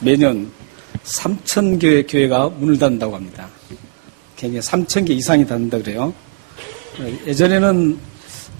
매년 3,000개의 교회가 문을 닫는다고 합니다. 굉장히 3,000개 이상이 닫는다 그래요. 예전에는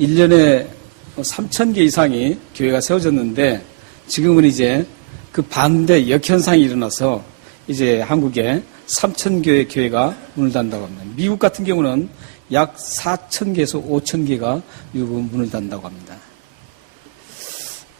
1년에 3,000개 이상이 교회가 세워졌는데 지금은 이제 그 반대 역현상이 일어나서 이제 한국에 3,000개의 교회가 문을 닫는다고 합니다. 미국 같은 경우는 약 4,000개에서 5,000개가 미국은 문을 닫는다고 합니다.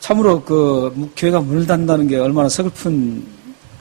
참으로 교회가 문을 닫는다는 게 얼마나 서글픈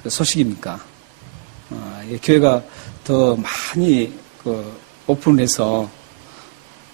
소식입니까? 교회가 더 많이 오픈을 해서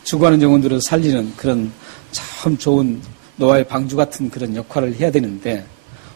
죽어가는 영혼들을 살리는 그런 참 좋은 노아의 방주 같은 그런 역할을 해야 되는데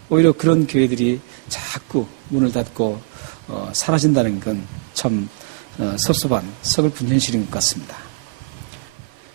오히려 그런 교회들이 자꾸 문을 닫고 사라진다는 건 참 섭섭한 서글픈 현실인 것 같습니다.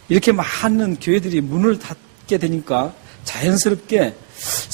이렇게 많은 교회들이 문을 닫게 되니까 자연스럽게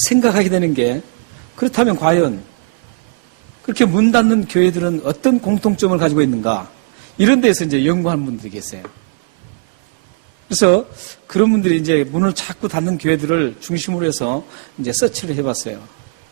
생각하게 되는 게 그렇다면 과연 그렇게 문 닫는 교회들은 어떤 공통점을 가지고 있는가 이런 데서 이제 연구하는 분들이 계세요. 그래서 그런 분들이 이제 문을 자꾸 닫는 교회들을 중심으로 해서 이제 서치를 해봤어요.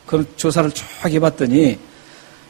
그 조사를 쭉 해봤더니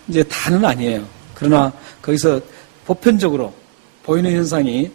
이제 다는 아니에요. 그러나 거기서 보편적으로 보이는 현상이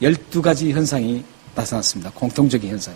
12가지 현상이 나타났습니다. 공통적인 현상.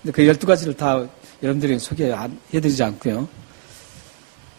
근데 그 12가지를 다 여러분들이 소개해드리지 않고요.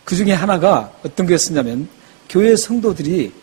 그 중에 하나가 어떤 거였냐면 교회 성도들이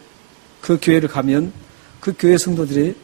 그 교회를 가면 그 교회 성도들의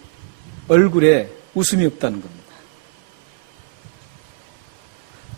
얼굴에 웃음이 없다는 겁니다.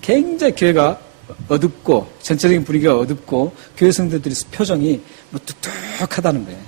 굉장히 교회가 어둡고 전체적인 분위기가 어둡고 교회 성도들의 표정이 무뚝뚝하다는 거예요.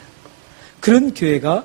그런 교회가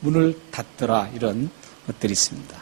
문을 닫더라 이런 것들이 있습니다.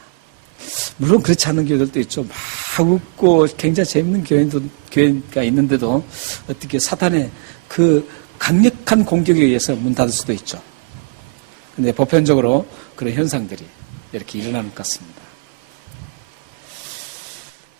물론 그렇지 않은 교회들도 있죠. 막 웃고 굉장히 재밌는 교회가 있는데도 어떻게 사탄의 그 강력한 공격에 의해서 문 닫을 수도 있죠. 근데 보편적으로 그런 현상들이 이렇게 일어나는 것 같습니다.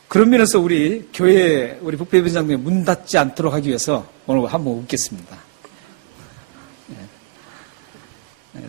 그런 면에서 우리 교회, 우리 북부예배장로에 문 닫지 않도록 하기 위해서 오늘 한번 웃겠습니다.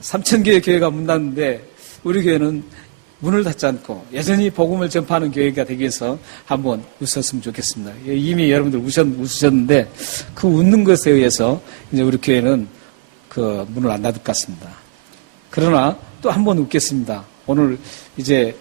3,000개의 교회가 문 닫는데 우리 교회는 문을 닫지 않고 여전히 복음을 전파하는 교회가 되기 위해서 한번 웃었으면 좋겠습니다. 이미 여러분들 웃으셨는데 그 웃는 것에 의해서 이제 우리 교회는 그 문을 안 닫을 것 같습니다. 그러나 또 한번 웃겠습니다. 오늘 이제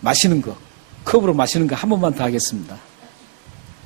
마시는 거, 컵으로 마시는 거 한 번만 더 하겠습니다.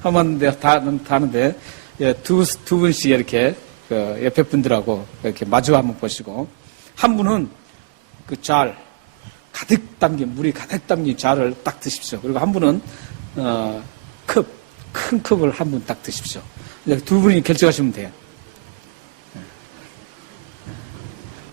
한 번 다 하는데 두 분씩 이렇게 그 옆에 분들하고 이렇게 마주 한번 보시고 한 분은 그 잘 가득 담긴 물이 가득 담긴 잔을 딱 드십시오. 그리고 한 분은 큰 컵을 한 분 딱 드십시오. 두 분이 결정하시면 돼요.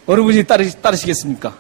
어느 분이 따르시겠습니까?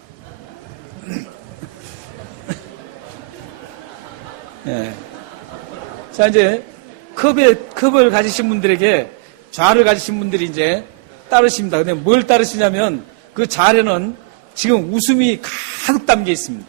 예. 자, 이제 컵을 가지신 분들에게 좌를 가지신 분들이 이제 따르십니다. 근데 뭘 따르시냐면 그 좌에는 지금 웃음이 가득 담겨 있습니다.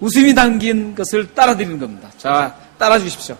웃음이 담긴 것을 따라드리는 겁니다. 자, 따라 주십시오.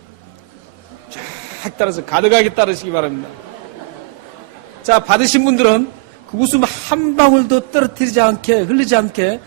쫙 따라서 가득하게 따르시기 바랍니다. 자, 받으신 분들은 그 웃음 한 방울도 떨어뜨리지 않게, 흘리지 않게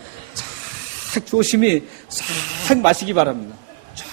쫙 조심히 싹 마시기 바랍니다. 쫙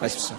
마십시오.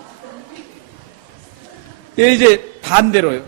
예, 이제 반대로요.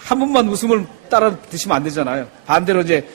한 번만 웃음을 따라 드시면 안 되잖아요. 반대로 이제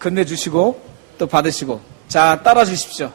건네주시고 또 받으시고. 자, 따라 주십시오.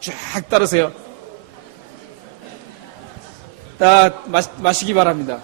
쫙 따르세요. 다 마시기 바랍니다.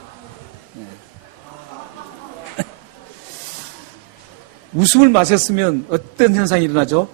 웃음을 마셨으면 어떤 현상이 일어나죠?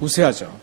웃어야죠.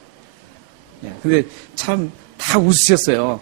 근데 참 다 웃으셨어요.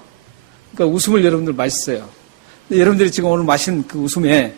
그러니까 웃음을 여러분들 마셨어요. 근데 여러분들이 지금 오늘 마신 그 웃음에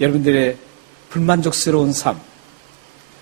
여러분들의 불만족스러운 삶,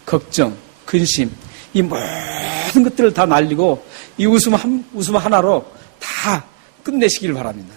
걱정, 근심, 이 모든 것들을 다 날리고 이 웃음 하나로 다 끝내시길 바랍니다.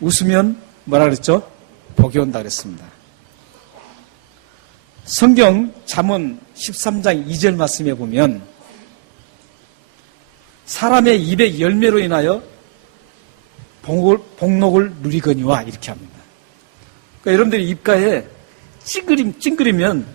웃으면 뭐라 그랬죠? 복이 온다 그랬습니다. 성경 잠언 13장 2절 말씀에 보면 사람의 입의 열매로 인하여 복록을 누리거니와 이렇게 합니다. 그러니까 여러분들이 입가에 찡그리면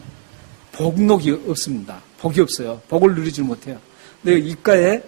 복록이 없습니다. 복이 없어요. 복을 누리지 못해요. 근데 입가에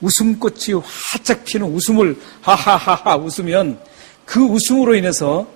웃음꽃이 활짝 피는 웃음을 하하하하 웃으면 그 웃음으로 인해서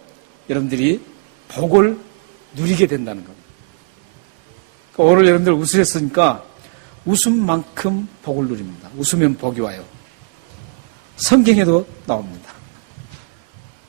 여러분들이 복을 누리게 된다는 겁니다. 그러니까 오늘 여러분들 웃으셨으니까 웃음만큼 복을 누립니다. 웃으면 복이 와요. 성경에도 나옵니다.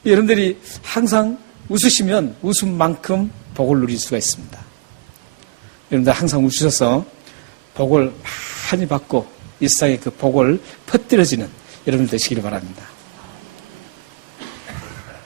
여러분들이 항상 웃으시면 웃음만큼 복을 누릴 수가 있습니다. 여러분들 항상 웃으셔서 복을 많이 받고 일상의 그 복을 퍼뜨려지는 여러분들 되시기를 바랍니다.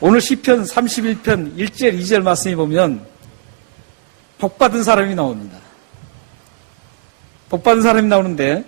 오늘 시편 31편 1절 2절 말씀에 보면 복받은 사람이 나옵니다. 복받은 사람이 나오는데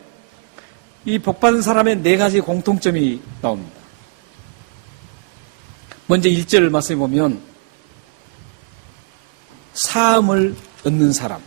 이 복받은 사람의 네 가지 공통점이 나옵니다. 먼저 1절 말씀에 보면 사함을 얻는 사람.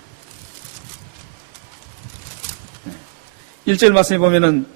1절 말씀에 보면은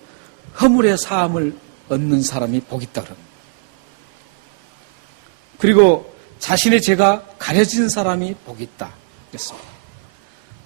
허물의 사함을 얻는 사람이 복이 있다 그럽니다. 그리고 자신의 죄가 가려진 사람이 복이 있다 그랬습니다.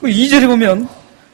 그 2절에 보면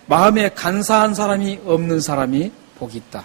마음에 간사한 사람이 없는 사람이 복이 있다.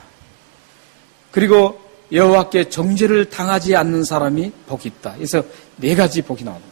그리고 여호와께 정죄를 당하지 않는 사람이 복이 있다. 그래서 네 가지 복이 나옵니다.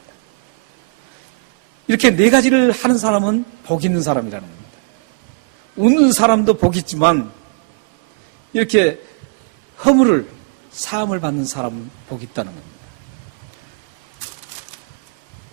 이렇게 네 가지를 하는 사람은 복이 있는 사람이라는 겁니다. 웃는 사람도 복이 있지만 이렇게 허물을 사함을 받는 사람은 복이 있다는 겁니다.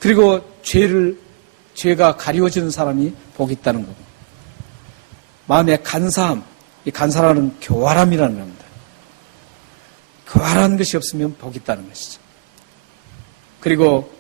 그리고 죄가 가리워지는 사람이 복이 있다는 거고 마음의 간사함, 이 간사라는 교활함이라는 겁니다. 교활한 것이 없으면 복이 있다는 것이죠. 그리고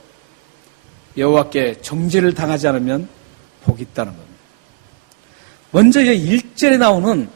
여호와께 정죄를 당하지 않으면 복이 있다는 겁니다. 먼저 1절에 나오는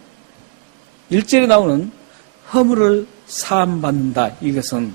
허물을 사함받는다. 이것은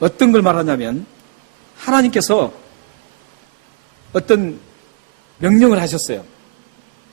어떤 걸 말하냐면 하나님께서 어떤 명령을 하셨어요.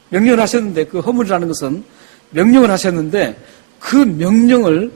명령을 하셨는데 그 허물이라는 것은 명령을 하셨는데 그 명령을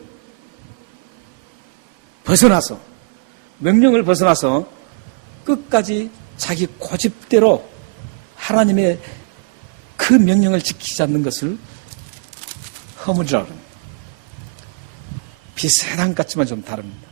벗어나서 끝까지 자기 고집대로 하나님의 그 명령을 지키지 않는 것을 허물이라고 합니다. 비슷한 것 같지만 좀 다릅니다.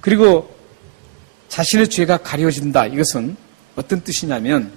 그리고 자신의 죄가 가려진다. 이것은 어떤 뜻이냐면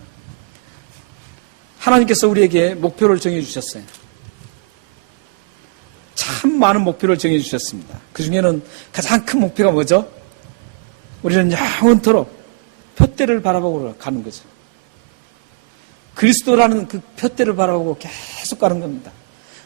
하나님께서 우리에게 목표를 정해주셨어요. 참 많은 목표를 정해주셨습니다. 그 중에는 가장 큰 목표가 뭐죠? 우리는 영원토록 표대를 바라보고 가는 거죠. 그리스도라는 그 표대를 바라보고 계속 가는 겁니다.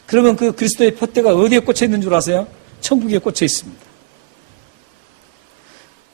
그러면 그 그리스도의 표대가 어디에 꽂혀 있는 줄 아세요? 천국에 꽂혀 있습니다.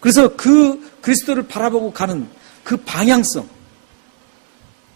그래서 그 그리스도를 바라보고 가는 그 방향성,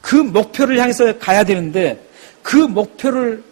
그 목표를 향해서 가야 되는데 그 목표를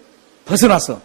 벗어나서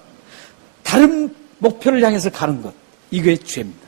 다른 목표를 향해서 가는 것, 이게 죄입니다.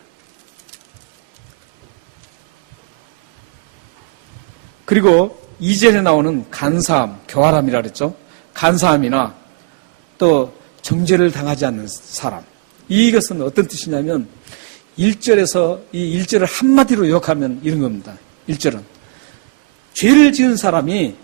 그리고 2절에 나오는 간사함, 교활함이라 그랬죠. 간사함이나 또 정죄를 당하지 않는 사람. 이것은 어떤 뜻이냐면 1절에서 이 1절을 한마디로 요약하면 이런 겁니다. 1절은 죄를 지은 사람이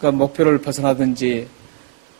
그 목표를 벗어나든지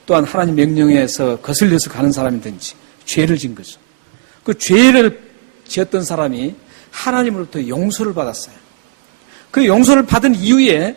또한 하나님 명령에서 거슬려서 가는 사람이든지 죄를 지은 거죠. 그 죄를 지었던 사람이 하나님으로부터 용서를 받았어요. 그 용서를 받은 이후에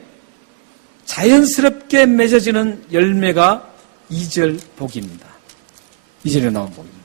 자연스럽게 맺어지는 열매가 2절 복입니다. 2절에 나온 복입니다.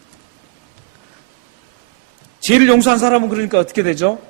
죄를 용서한 사람은 그러니까 어떻게 되죠?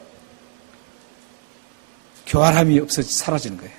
교활함이 사라지는 거예요.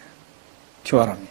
교활함이.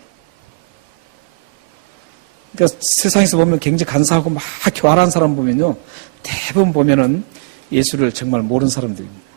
그러니까 세상에서 보면 굉장히 간사하고 막 교활한 사람 보면요. 대부분 보면은 예수를 정말 모르는 사람들입니다.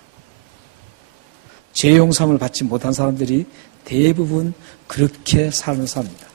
죄 용서함을 받지 못한 사람들이 대부분 그렇게 사는 사람입니다.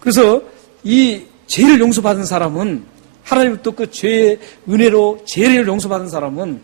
그래서 이 죄를 용서받은 사람은 하나님부터 그 죄의 은혜로 죄를 용서받은 사람은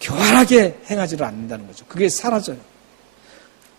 교활하게 행하지를 않는다는 거죠. 그게 사라져요.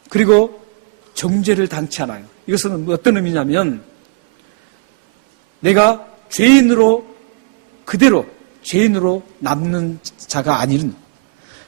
그리고 정죄를 당치 않아요. 이것은 어떤 의미냐면 내가 죄인으로 그대로 죄인으로 남는 자가 아닌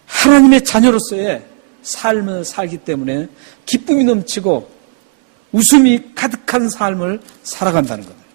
하나님의 자녀로서의 삶을 살기 때문에 기쁨이 넘치고 웃음이 가득한 삶을 살아간다는 겁니다.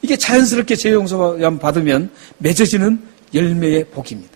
이게 자연스럽게 죄 용서 받으면 맺어지는 열매의 복입니다.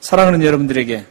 사랑하는 여러분들에게,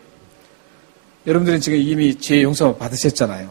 여러분들은 지금 이미 죄 용서 받으셨잖아요.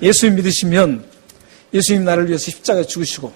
예수님 믿으시면 예수님 나를 위해서 십자가에 죽으시고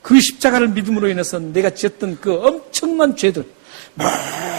그 십자가를 믿음으로 인해서 내가 지었던 그 엄청난 죄들,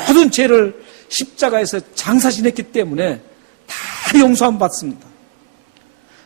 모든 죄를 십자가에서 장사 지냈기 때문에 다 용서함 받습니다.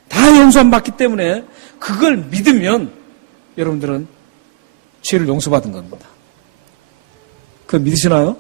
다 용서함 받기 때문에 그걸 믿으면 여러분들은 죄를 용서받은 겁니다. 그걸 믿으시나요?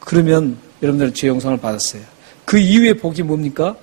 그러면 여러분들은 죄 용서를 받았어요. 그 이후의 복이 뭡니까?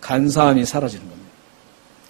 간사함이 사라지는 겁니다.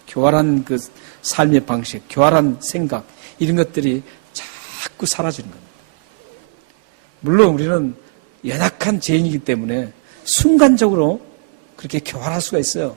교활한 그 삶의 방식, 교활한 생각, 이런 것들이 자꾸 사라지는 겁니다. 물론 우리는 연약한 죄인이기 때문에 순간적으로 그렇게 교활할 수가 있어요.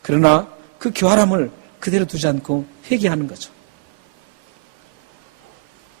그러나 그 교활함을 그대로 두지 않고 회개하는 거죠.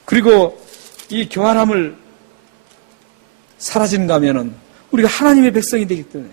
그리고 이 교활함을 사라지는가 하면은 우리가 하나님의 백성이 되기 때문에,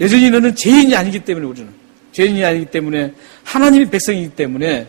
여전히 너는 죄인이 아니기 때문에, 우리는 죄인이 아니기 때문에 하나님의 백성이기 때문에,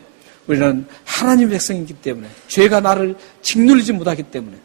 우리는 하나님의 백성이기 때문에, 죄가 나를 짓누르지 못하기 때문에,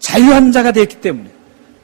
자유한 자가 되었기 때문에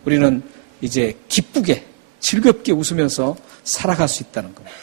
우리는 이제 기쁘게 즐겁게 웃으면서 살아갈 수 있다는 겁니다.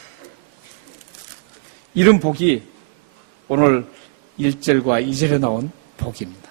이런 복이 오늘 1절과 2절에 나온 복입니다.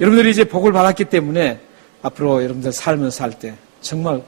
여러분들이 이제 복을 받았기 때문에 앞으로 여러분들 삶을 살 때 정말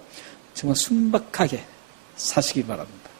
순박하게 사시기 바랍니다.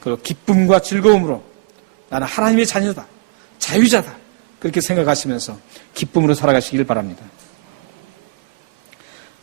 그리고 기쁨과 즐거움으로 나는 하나님의 자녀다, 자유자다, 그렇게 생각하시면서 기쁨으로 살아가시길 바랍니다.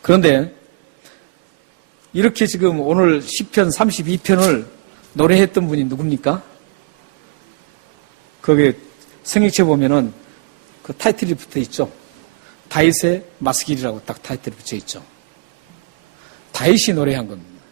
그런데 이렇게 지금 오늘 시편 32편을 노래했던 분이 누굽니까? 거기에 성경책에 보면은 그 타이틀이 붙어 있죠. 다윗의 마스길이라고 딱 타이틀이 붙여 있죠. 다윗이 노래한 겁니다.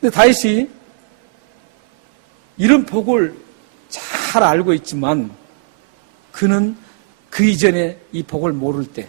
근데 다윗이 이런 복을 잘 알고 있지만 그는 그 이전에 이 복을 모를 때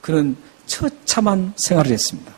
그는 처참한 생활을 했습니다.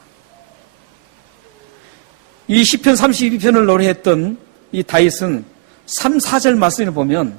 이 시편 32편을 노래했던 이 다윗은 3, 4절 말씀을 보면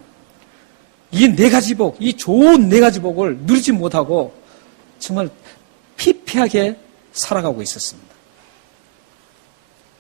이 네 가지 복, 이 좋은 네 가지 복을 누리지 못하고 정말 피폐하게 살아가고 있었습니다.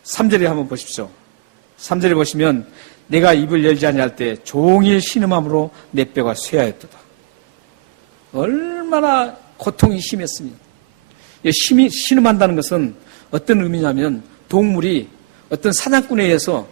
3절에 한번 보십시오. 3절에 보시면 내가 입을 열지 아니할 때 종일 신음함으로 내 뼈가 쇠하였도다. 얼마나 고통이 심했습니다. 신음한다는 것은 어떤 의미냐면 동물이 어떤 사냥꾼에 의해서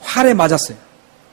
활에 맞았어요.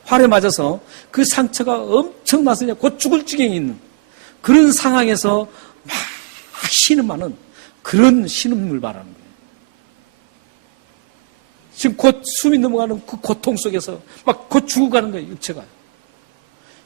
활에 맞아서 그 상처가 엄청나서 곧 죽을 지경에 있는 그런 상황에서 막 신음하는 그런 신음을 말하는 거예요. 지금 곧 숨이 넘어가는 그 고통 속에서 막 곧 죽어가는 거예요, 육체가.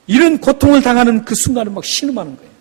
이런 고통을 당하는 그 순간을 막 신음하는 거예요.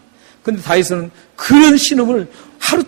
그런데 다윗은 그런 신음을 하루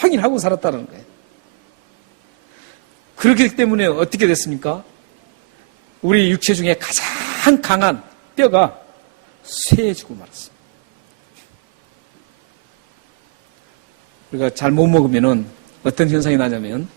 종일 하고 살았다는 거예요. 그렇기 때문에 어떻게 됐습니까? 우리 육체 중에 가장 강한 뼈가 쇠해지고 말았습니다. 우리가 잘 못 먹으면은 어떤 현상이 나냐면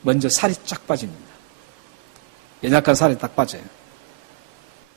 먼저 살이 쫙 빠집니다. 연약한 살이 딱 빠져요.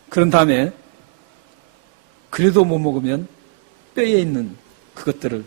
그런 다음에 그래도 못 먹으면 뼈에 있는 그것들을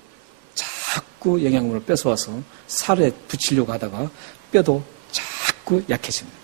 자꾸 영양분을 뺏어와서 살에 붙이려고 하다가 뼈도 자꾸 약해집니다.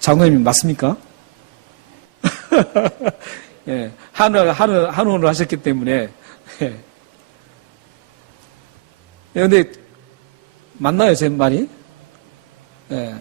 장로님 맞습니까? 예, 한의원을 하셨기 때문에. 예. 근데 맞나요, 제 말이? 예.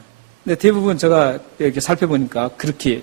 근데 대부분 제가 이렇게 살펴보니까 그렇게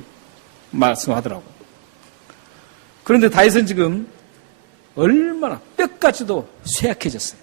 말씀하더라고요. 그런데 다윗은 지금 얼마나 뼈까지도 쇠약해졌어요.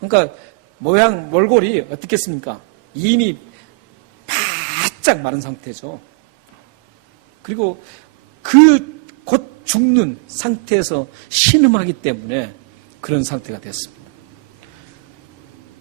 그러니까 몰골이 어떻겠습니까? 이미 바짝 마른 상태죠. 그리고 그 곧 죽는 상태에서 신음하기 때문에 그런 상태가 됐습니다.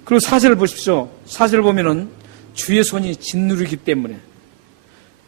그리고 4절을 보십시오. 4절을 보면은 주의 손이 짓누르기 때문에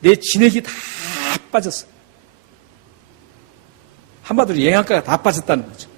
내 진액이 다 빠졌어요. 한마디로 영양가가 다 빠졌다는 거죠.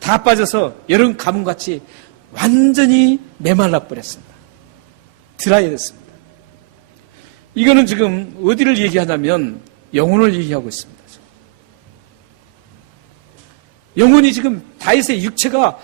다 빠져서 여름 가뭄같이 완전히 메말라 버렸습니다. 드라이 됐습니다. 이거는 지금 어디를 얘기하냐면 영혼을 얘기하고 있습니다. 영혼이 지금 다윗의 육체가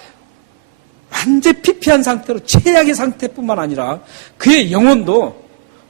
완전히 피폐한 상태로 최악의 상태뿐만 아니라 그의 영혼도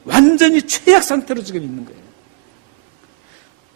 완전히 최악 상태로 지금 있는 거예요.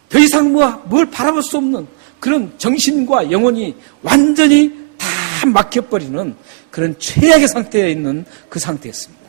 더 이상 뭘 바라볼 수 없는 그런 정신과 영혼이 완전히 다 막혀버리는 그런 최악의 상태에 있는 그 상태였습니다.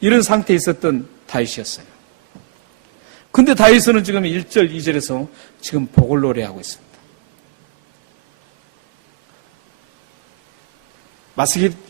이런 상태에 있었던 다윗이었어요. 근데 다윗은 지금 1절, 2절에서 지금 복을 노래하고 있습니다.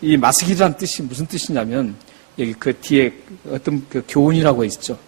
이 마스길이라는 뜻이 무슨 뜻이냐면 여기 그 뒤에 어떤 그 교훈이라고 있죠.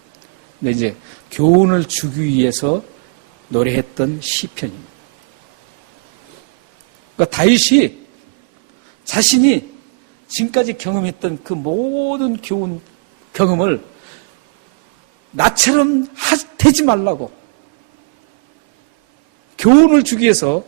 근데 이제 교훈을 주기 위해서 노래했던 시편입니다. 그러니까 다윗이 자신이 지금까지 경험했던 그 모든 경험을 나처럼 되지 말라고 교훈을 주기 위해서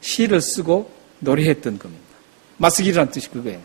시를 쓰고 노래했던 겁니다. 마스길이라는 뜻이 그거예요.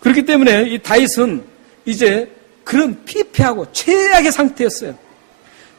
그렇기 때문에 이 다윗은 이제 그런 피폐하고 최악의 상태였어요.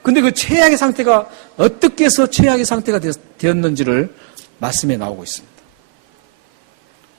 근데 그 최악의 상태가 어떻게 해서 최악의 상태가 되었는지를 말씀에 나오고 있습니다.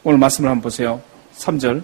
오늘 말씀을 한번 보세요. 3절.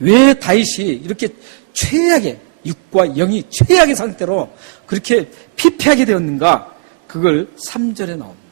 왜 다윗이 이렇게 최악의 육과 영이 최악의 상태로 그렇게 피폐하게 되었는가? 그걸 3절에 나옵니다.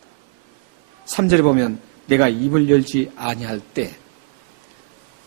3절에 보면 내가 입을 열지 아니할 때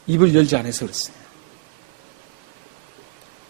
입을 열지 않아서 그랬어요.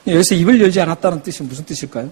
여기서 입을 열지 않았다는 뜻이 무슨 뜻일까요?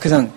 그냥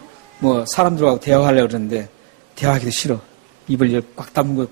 사람들하고 대화하려고 그러는데 대화하기도 싫어. 입을 꽉 다문 거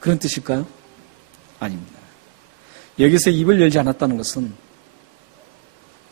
그런 뜻일까요? 아닙니다. 여기서 입을 열지 않았다는 것은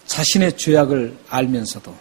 자신의 죄악을 알면서도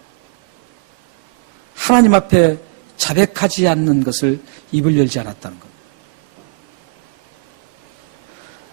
하나님 앞에 자백하지 않는 것을 입을 열지 않았다는 겁니다.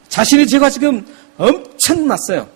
자신의 죄가 지금 엄청났어요.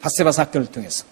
밧세바 사건을 통해서.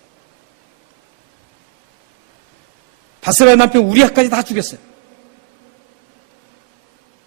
밧세바의 남편 우리아까지 다 죽였어요.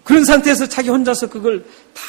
그런 상태에서 자기 혼자서 그걸 다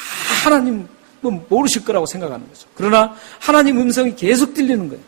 하나님 모르실 거라고 생각하는 거죠. 그러나 하나님 음성이 계속 들리는 거예요.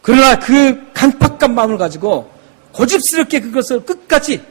그러나 그 강팍한 마음을 가지고 고집스럽게 그것을 끝까지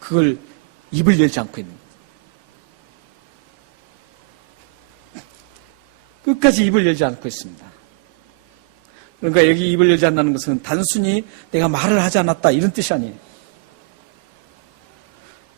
그걸 입을 열지 않고 있는 거예요. 끝까지 입을 열지 않고 있습니다. 그러니까 여기 입을 열지 않는 것은 단순히 내가 말을 하지 않았다 이런 뜻이 아니에요.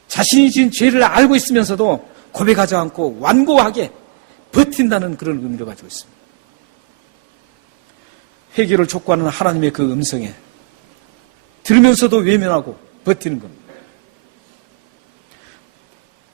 자신이 지은 죄를 알고 있으면서도 고백하지 않고 완고하게 버틴다는 그런 의미를 가지고 있습니다. 회개를 촉구하는 하나님의 그 음성에 들으면서도 외면하고 버티는 겁니다.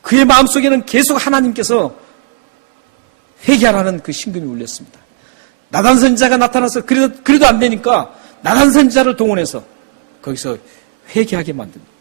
그의 마음속에는 계속 하나님께서 회개하라는 그 심금이 울렸습니다. 나단 선지자가 나타나서 그래도 안 되니까 나단 선지자를 동원해서 거기서 회개하게 만듭니다.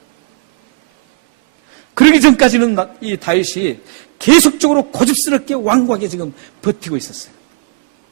그러기 전까지는 이 다윗이 계속적으로 고집스럽게 완고하게 지금 버티고 있었어요.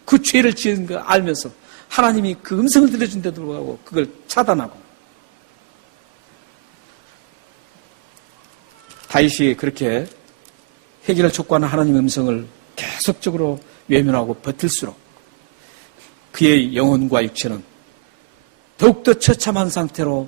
그 죄를 지은 걸 알면서 하나님이 그 음성을 들려준 데도 불구하고 그걸 차단하고 다윗이 그렇게 회개를 촉구하는 하나님의 음성을 계속적으로 외면하고 버틸수록 그의 영혼과 육체는 더욱더 처참한 상태로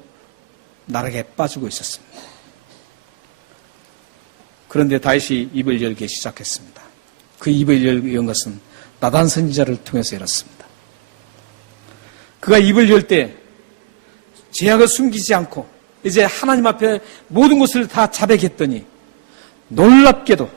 나락에 빠지고 있었습니다. 그런데 다윗이 입을 열기 시작했습니다. 그 입을 연 것은 나단 선지자를 통해서 열었습니다. 그가 입을 열 때 죄악을 숨기지 않고 이제 하나님 앞에 모든 것을 다 자백했더니 놀랍게도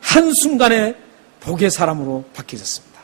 한순간에 복의 사람으로 바뀌어졌습니다.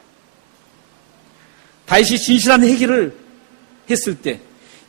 다윗이 진실한 회개를 했을 때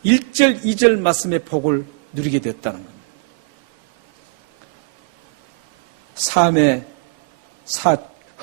1절, 2절 말씀의 복을 누리게 되었다는 겁니다.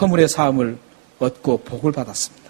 허물의 사함을 얻고 복을 받았습니다.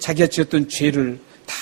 자기가 지었던 죄를 다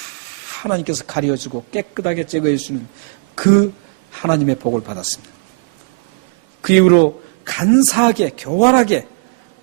하나님께서 가려주고 깨끗하게 제거해 주시는 그 하나님의 복을 받았습니다. 그 이후로 간사하게 교활하게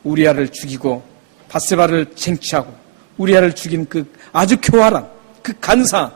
우리아를 죽이고 밧세바를 쟁취하고 우리아를 죽인 그 아주 교활한 그 간사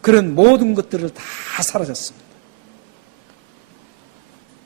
그런 모든 것들을 다 사라졌습니다.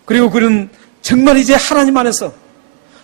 그리고 그는 정말 이제 하나님 안에서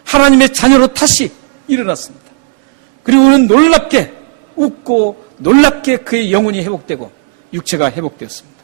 하나님의 자녀로 다시 일어났습니다. 그리고 그는 놀랍게 웃고 놀랍게 그의 영혼이 회복되고 육체가 회복되었습니다.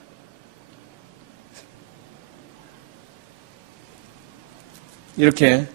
이렇게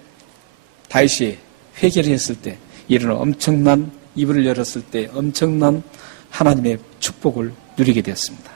다윗이 회개를 했을 때 이런 엄청난 이불을 열었을 때 엄청난 하나님의 축복을 누리게 되었습니다.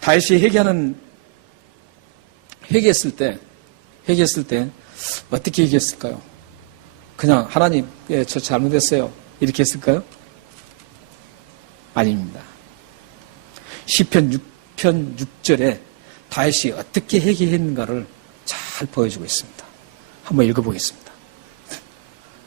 다윗이 회개했을 때 어떻게 회개했을까요? 그냥 하나님, 예, 저 잘못했어요. 이렇게 했을까요? 아닙니다. 시편 6편 6절에 다윗이 어떻게 회개했는가를 잘 보여주고 있습니다. 한번 읽어보겠습니다.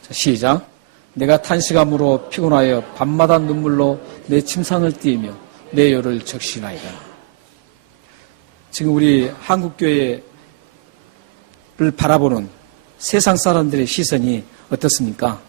자, 시작. 내가 탄식함으로 피곤하여 밤마다 눈물로 내 침상을 띄우며 내 혀를 적시나이다. 지금 우리 한국교회를 바라보는 세상 사람들의 시선이 어떻습니까?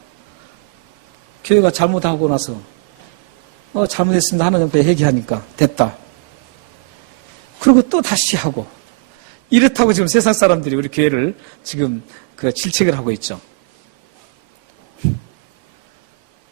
교회가 잘못하고 나서 잘못했습니다. 하나님 앞에 회개하니까 됐다. 그리고 또 다시 하고 이렇다고 지금 세상 사람들이 우리 교회를 지금 그 질책을 하고 있죠.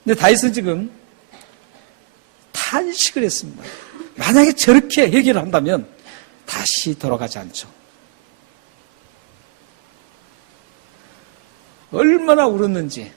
근데 다윗은 지금 탄식을 했습니다. 만약에 저렇게 회개를 한다면 다시 돌아가지 않죠. 얼마나 울었는지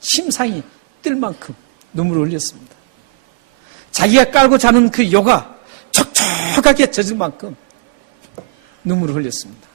침상이 뜰 만큼 눈물을 흘렸습니다. 자기가 깔고 자는 그 요가 촉촉하게 젖은 만큼 눈물을 흘렸습니다.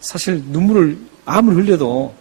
사실 눈물을 아무리 흘려도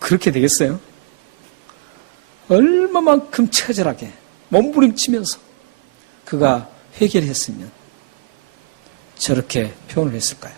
그렇게 되겠어요? 얼마만큼 처절하게 몸부림치면서 그가 회개를 했으면 저렇게 표현을 했을까요?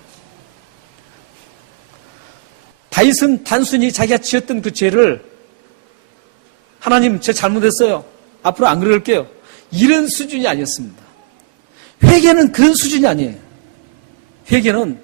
다윗은 단순히 자기가 지었던 그 죄를 하나님 저 잘못했어요. 앞으로 안 그럴게요. 이런 수준이 아니었습니다. 회개는 그런 수준이 아니에요. 회개는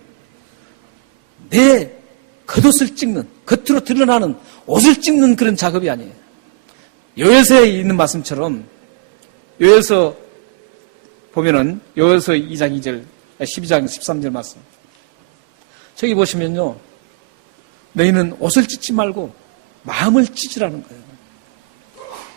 내 겉옷을 찍는, 겉으로 드러나는 옷을 찍는 그런 작업이 아니에요. 요엘서에 있는 말씀처럼 요엘서 보면은 요엘서 2장 2절, 12장 13절 말씀. 저기 보시면요. 너희는 옷을 찢지 말고 마음을 찢으라는 거예요.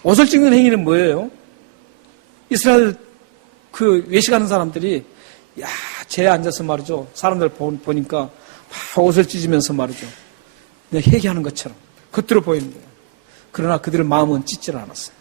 옷을 찢는 행위는 뭐예요? 이스라엘 그 외식하는 사람들이 제에 앉아서 말이죠. 사람들 보니까 막 옷을 찢으면서 말이죠. 그냥 회개하는 것처럼 겉으로 보이는 거예요. 그러나 그들의 마음은 찢질 않았어요.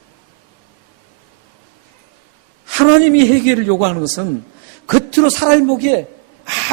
하나님이 회개를 요구하는 것은 겉으로 사람이 보기에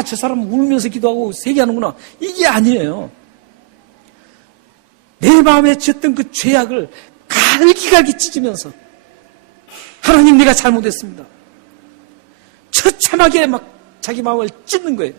저 사람은 울면서 기도하고 회개하는구나. 이게 아니에요. 내 마음에 지었던 그 죄악을 갈기갈기 찢으면서 하나님 내가 잘못했습니다. 처참하게 막 자기 마음을 찢는 거예요.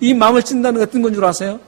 이 마음을 찢는다는 건 어떤 건 줄 아세요?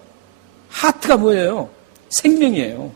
하트가 뭐예요? 생명이에요.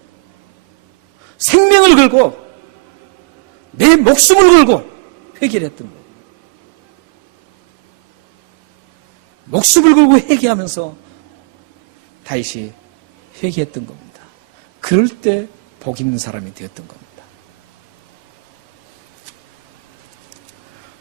생명을 걸고 내 목숨을 걸고 회개를 했던 거예요. 목숨을 걸고 회개하면서 다윗이 회개했던 겁니다. 그럴 때 복 있는 사람이 되었던 겁니다.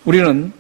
우리는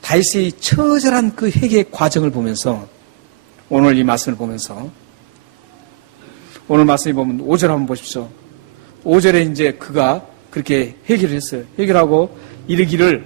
다윗의 처절한 그 회개의 과정을 보면서 오늘 이 말씀을 보면서 오늘 말씀을 보면 5절 한번 보십시오. 5절에 이제 그가 그렇게 회개를 했어요. 회개하고 이르기를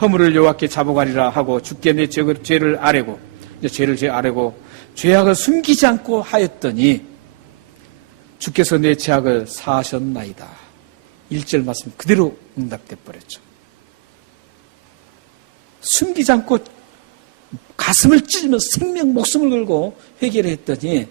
허물을 여호와께 자복하리라 하고 주께 내 죄를 아뢰고 이제 죄를 아뢰고 죄악을 숨기지 않고 하였더니 주께서 내 죄악을 사하셨나이다. 1절 말씀 그대로 응답돼 버렸죠. 숨기지 않고 가슴을 찢으면서 생명 목숨을 걸고 회개를 했더니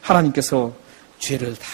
하나님께서 죄를 다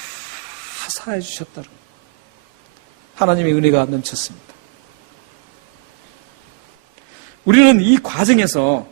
사해 주셨다고. 하나님의 은혜가 넘쳤습니다. 우리는 이 과정에서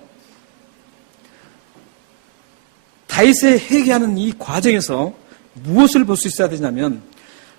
다윗의 회개하는 이 과정에서 무엇을 볼 수 있어야 되냐면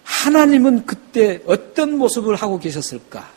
하나님은 그때 어떤 모습을 하고 계셨을까?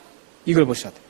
이걸 보셔야 돼요.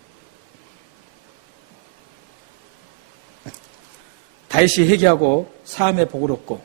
다윗이 회개하고 사함의 복을 얻고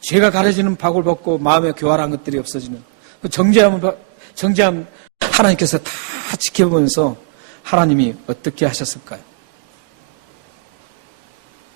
죄가 가려지는 박을 벗고 마음에 교활한 것들이 없어지는 정죄함 하나님께서 다 지켜보면서 하나님이 어떻게 하셨을까요?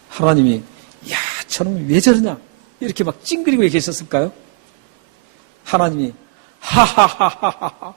하나님이 야 저놈이 왜 저러냐 이렇게 막 찡그리고 계셨을까요? 하나님이 하하하하하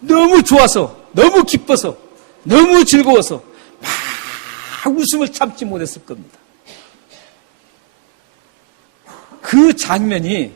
너무 좋아서 너무 기뻐서 너무 즐거워서 막 웃음을 참지 못했을 겁니다. 그 장면이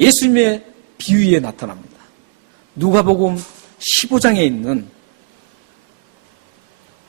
예수님의 비유에 나타납니다. 누가복음 15장에 있는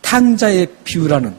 탕자의 비유라는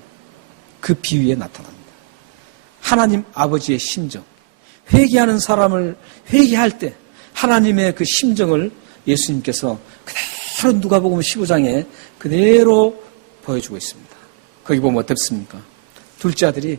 그 비유에 나타납니다. 하나님 아버지의 심정, 회개하는 사람을 회개할 때 하나님의 그 심정을 예수님께서 그대로 누가복음 15장에 그대로 보여주고 있습니다. 거기 보면 어떻습니까? 둘째 아들이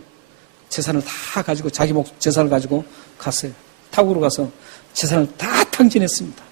재산을 다 가지고 자기 재산을 가지고 갔어요. 타국으로 가서 재산을 다 탕진했습니다.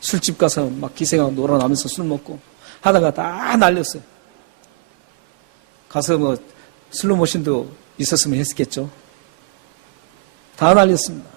술집 가서 막 기생하고 놀아나면서 술 먹고 하다가 다 날렸어요. 가서 뭐 슬로모션도 있었으면 했겠죠. 다 날렸습니다.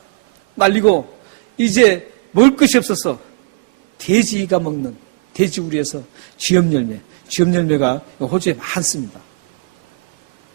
날리고 이제 먹을 것이 없어서 돼지가 먹는 돼지우리에서 쥐염열매가 호주에 많습니다.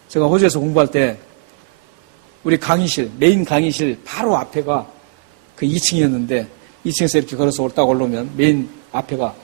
제가 호주에서 공부할 때 우리 강의실, 메인 강의실 바로 앞에가 그 2층이었는데 2층에서 이렇게 걸어서 딱 올라오면 메인 앞에가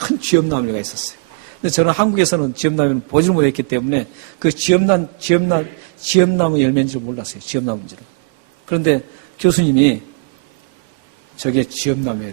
큰 쥐염나무가 있었어요. 근데 저는 한국에서는 쥐염나무를 보지를 못했기 때문에 그 쥐염나무 열매인 줄 몰랐어요. 쥐염나무인 줄. 그런데 교수님이 저게 쥐염나무에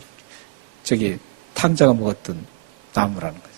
저기 탕자가 먹었던 나무라는 거죠.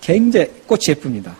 굉장히 꽃이 예쁩니다.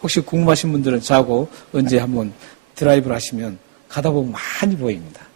혹시 궁금하신 분들은 저하고 언제 한번 드라이브를 하시면 가다 보면 많이 보입니다.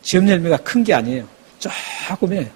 쥐염열매가 큰 게 아니에요. 조금해요.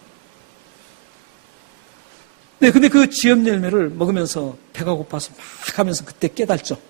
네, 근데 그 쥐염열매를 먹으면서 배가 고파서 막 하면서 그때 깨달죠.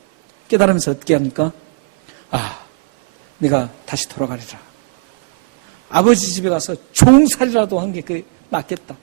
깨달으면서 어떻게 합니까? 아, 내가 다시 돌아가리라. 아버지 집에 가서 종살이라도 한 게 낫겠다.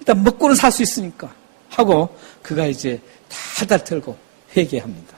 일단 먹고는 살 수 있으니까 하고 그가 이제 탈탈 털고 회개합니다.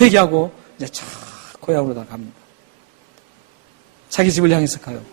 회개하고 이제 저 고향으로 다 갑니다. 자기 집을 향해서 가요.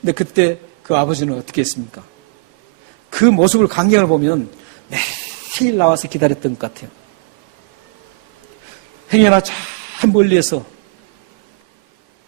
근데 그때 그 아버지는 어떻게 했습니까? 그 모습을 광경을 보면 매일 나와서 기다렸던 것 같아요. 행여나 저 멀리에서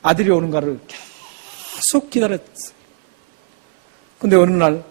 아들이 오는가를 계속 기다렸어요. 근데 어느 날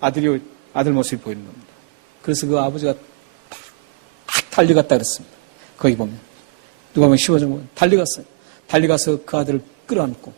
아들 모습이 보이는 겁니다. 그래서 그 아버지가 딱 달려갔다 그랬습니다. 거기 보면 누가 보면 15장 보면 달려갔어요. 달려가서 그 아들을 끌어안고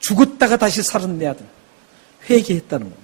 죽었다가 다시 살아난 내 아들 회개했다는 겁니다.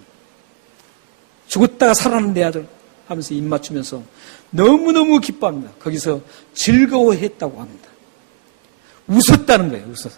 죽었다가 살아난 내 아들 하면서 입 맞추면서 너무너무 기뻐합니다. 거기서 즐거워했다고 합니다. 웃었다는 거예요. 웃어서.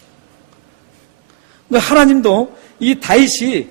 근데 하나님도 이 다윗이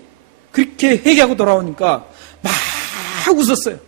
그렇게 회개하고 돌아오니까 막 웃었어요.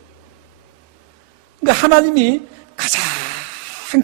그러니까 하나님이 가장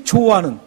좋아하는,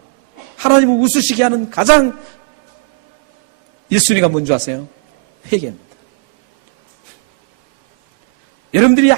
하나님을 웃으시게 하는 가장 1순위가 뭔지 아세요? 회개입니다. 여러분들이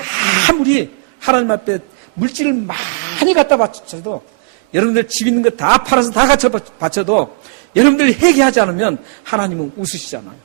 아무리 하나님 앞에 물질을 많이 갖다 바쳐도, 여러분들 집 있는 거 다 팔아서 다 갖춰 바쳐도 여러분들이 회개하지 않으면 하나님은 웃으시잖아요.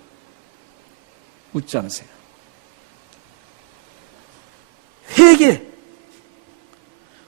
웃지 않으세요. 회개.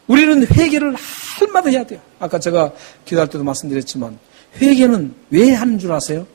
우리는 회개를 할마다 해야 돼요. 아까 제가 기도할 때도 말씀드렸지만 회개는 왜 하는 줄 아세요?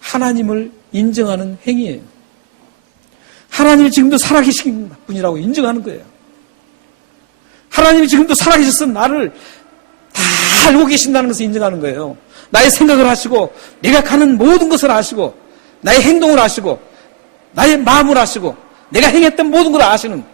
하나님을 인정하는 행위예요. 하나님이 지금도 살아계신 분이라고 인정하는 거예요. 하나님이 지금도 살아계셔서 나를 다 알고 계신다는 것을 인정하는 거예요. 나의 생각을 하시고 내가 가는 모든 것을 아시고 나의 행동을 아시고 나의 마음을 아시고 내가 행했던 모든 걸 아시는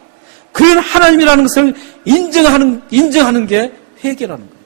그런 하나님이라는 것을 인정하는 게 회개라는 거예요.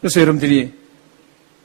그래서 여러분들이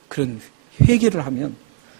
그런 회개를 하면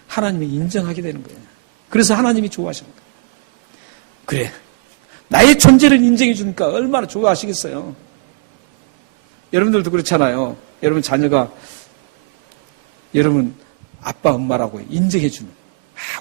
하나님이 인정하게 되는 거예요. 그래서 하나님이 좋아하시는 거예요. 그래, 나의 존재를 인정해 주니까 얼마나 좋아하시겠어요. 여러분들도 그렇잖아요. 여러분 자녀가 여러분 아빠 엄마라고 인정해 주는,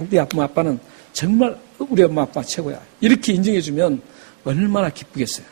우리 아빠는 정말 우리 엄마 아빠 최고야. 이렇게 인정해주면 얼마나 기쁘겠어요.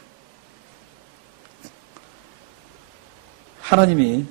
하나님이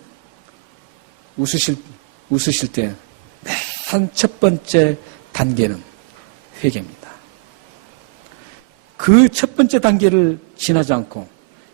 웃으실 때 맨 첫 번째 단계는 회개입니다. 그 첫 번째 단계를 지나지 않고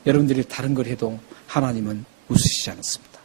여러분들이 다른 걸 해도 하나님은 웃으시지 않습니다.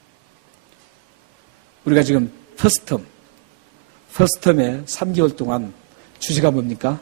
우리가 지금 퍼스텀에 3개월 동안 주제가 뭡니까?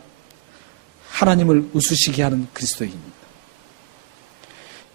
하나님을 웃으시게 하는 그리스도인입니다.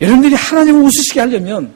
여러분들이 하나님을 웃으시게 하려면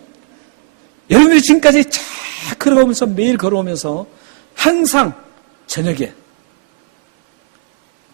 여러분들이 지금까지 쫙 걸어오면서 매일 걸어오면서 항상 저녁에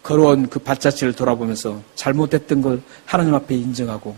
걸어온 그 발자취를 돌아보면서 잘못했던 걸 하나님 앞에 인정하고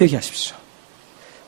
회개하십시오.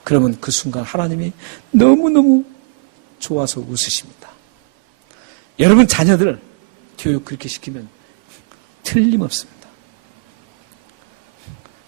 그러면 그 순간 하나님이 너무너무 좋아서 웃으십니다. 여러분 자녀들 교육 그렇게 시키면 틀림없습니다.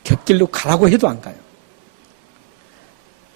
곁길로 가라고 해도 안 가요.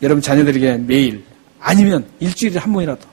여러분 자녀들에게 매일 아니면 일주일에 한 번이라도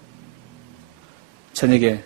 저녁에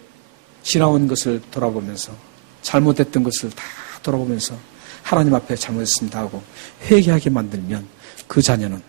지나온 것을 돌아보면서 잘못했던 것을 다 돌아보면서 하나님 앞에 잘못했습니다 하고 회개하게 만들면 그 자녀는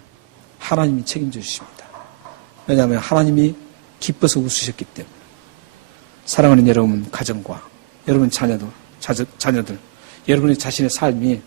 하나님이 책임져 주십니다. 왜냐하면 하나님이 기뻐서 웃으셨기 때문에. 사랑하는 여러분 가정과 여러분 자녀들 여러분의 자신의 삶이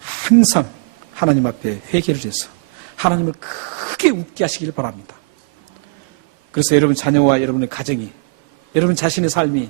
항상 하나님 앞에 회개를 해서 하나님을 크게 웃게 하시길 바랍니다. 그래서 여러분 자녀와 여러분의 가정이 여러분 자신의 삶이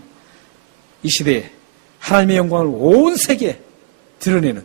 이 시대에 하나님의 영광을 온 세계에 드러내는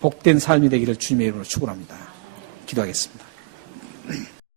복된 삶이 되기를 주님의 이름으로 축원합니다. 기도하겠습니다.